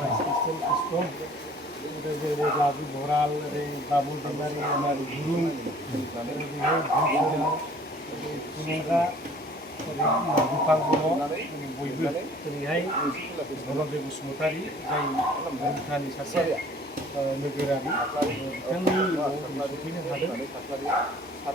Sistem sistem udah jadi lagu moral dari babul dari dari guru dari kuningga dari bupang guru buybu terihai Bambang Bsumutari jai Bhutan सासे नोगोरारि बिथांनि सफैनो हादों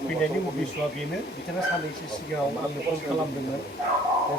फैनायनि उद्देश्यआ बेनो बिथाङा साननैसो सिगाङाव आंनो फन खालामदोंमोन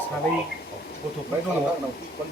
सानै गथ'फोर दङ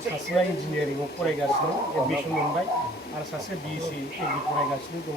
सासेया इन्जिनियारिंआव फरायगासिनो एडमिसन मोनबाय आरो सासे बिएससि एग्रि फरायगासिनो दङ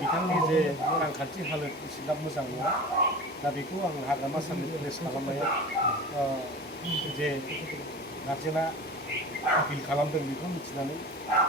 बिथांनि जे रांखान्थि हालोद एसेग्राब मोजां नङा दा बेखौ आं हाग्रामा साननि प्लेस खालामनायाव जे गार्जेना आपिल खालामदों बेखौ मिथिनानै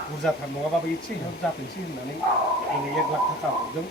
बुरजाथार नङाबाबो एसे हेल्प जाथोंसै होननानै जोंनो 1 लाख थाखा हरदों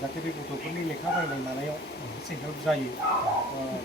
जाहाथे बे गथ'फोरनि लेखा बायनाय मानायाव एसे हेल्प जायो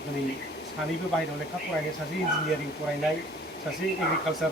दिनै सानैबो बाहेरायाव लेखा फरायनाय सासे इन्जिनियारिं फरायनाय सासे एग्रिकालचार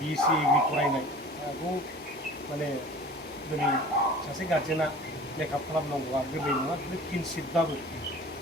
बिएससि एग्रि फरायनायखौ माने दिनै सासे गार्जेना मेकआप खालामनांगौआ गोरलै नङा खिन्थु किनशिपबाबो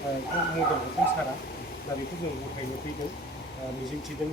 बेखौ मदद हरदों सारा दा बेखौ जों गथायनो फैदों मिजिंथिदों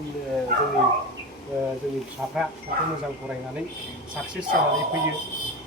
जोंनि फिसाफ्रा जाहाथे मोजां फरायनानै साक्सेस जानानै फैयो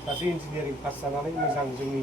सासे इन्जिनियारिं पास जानानै मोजां जोंनि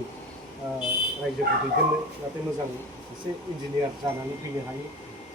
रायजोखौ दैदेननो जाहाथे मोजां सासे इन्जिनियार जानानै फैनो हायो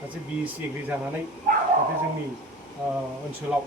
सासे बिएससि एग्रि जानानै जाहाथे जोंनि ओनसोलाव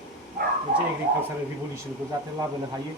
मोनसे एग्रिकालचार रिभलिउसनखौ जाहाथे लाबोनो हायो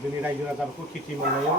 जोंनि रायजो राजाफोरखौ खेथि मावनायाव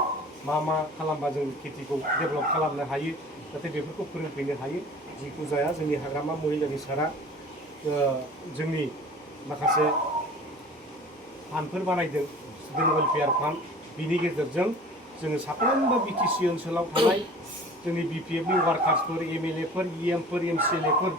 मा खालामबा जों खेथिखौ डेभेलप खालामनो हायो जाहाथे बेफोरखौ फोरोंफैनो हायो जिखु जाया जोंनि हाग्रामा महिलारि सारा जोंनि माखासे फान्डफोर बानायदों स्टुडेन्ट वेलफेयार फान्ड बिनि गेजेरजों जोङो साफ्रोमबो बिटिसि ओनसोलाव थानाय जोंनि बिपिएफनि वार्कार्सफोर एमएलएफोर इएमफोर एमसिएलएफोर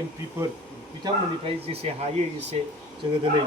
एमपिफोर बिथांमोननिफ्राय जेसे हायो एसे जोङो दिनै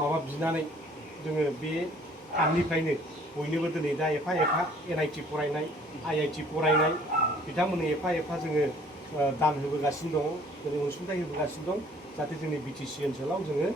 माबा बिनानै जोङो बे फान्डनिफ्रायनो बयनोबो दिनै दा एफा एनआइटि फरायनाय आइआइटि फरायनाय बिथांमोननो एफा जोङो दान होबोगासिनो दङ दिनै अनसुंथाइ होबोगासिनो दं जाहाथे जोंनि बिटिसि ओनसोलाव जोङो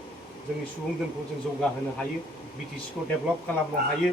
जोंनि सुबुं दोनखौ जों जौगाहोनो हायो बिटिसिखौ डेभेलप खालामनो हायो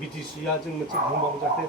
बिटिसिआ जों मोनसे बुहुमाव जाहाथे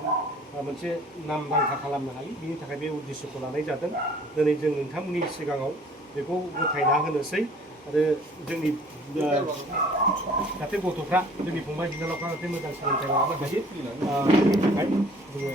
मोनसे नामदांखा खालामनो हायो बिनि थाखाय बे उद्देश्यखौ लानाय जादों दिनै जों नोंथांमोननि सिगाङाव बेखौ गथायना होनोसै आरो जोंनि जाहाथे गथ'फ्रा जोंनि फंबाय बिनानावफ्रा जाहाथे मोजां सोलोंथाइ लानो हायो बेनि थाखाय जोङो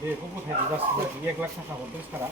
बेखौ गथायगासिनो 1 लाख थाखा हरदों सारा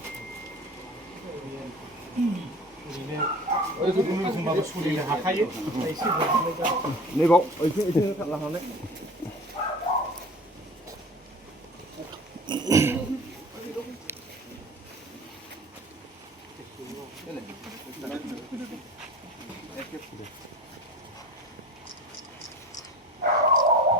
ओरैनो जोंबाबो सोलिनो हाखायो एसे हरनाय जादों नैबाव एसे लानानै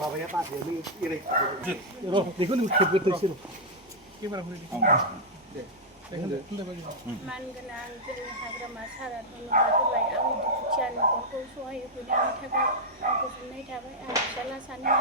माबाया बाजैया नों एरायखादो बेखौ नों खेबग्रोथोंसै मानगोनां जोंनि हाग्रामा सारा धन्यबाद होबाय आंनि दुखुथिया न'खरखौ सहाय होफैनायनि थाखाय आं गोजोननाय थाबाय आं फिसाला सानैया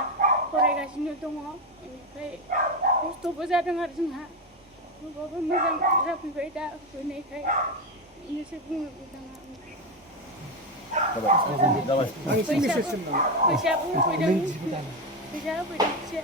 फरायगासिनो दङ बेनिफ्राय खस्थ'बो जादों आरो जोंहा होमबाबो मोजां जाफैबाय दा होफैनायखाय बेनोसै बुंनो गोनाङा फैसाबो होफैदों फैसा होफैदों एसे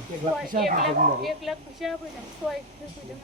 1 लाख फैसा होफैदों सहाय होफैदों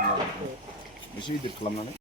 आरो एसे गिदिर खालामनानै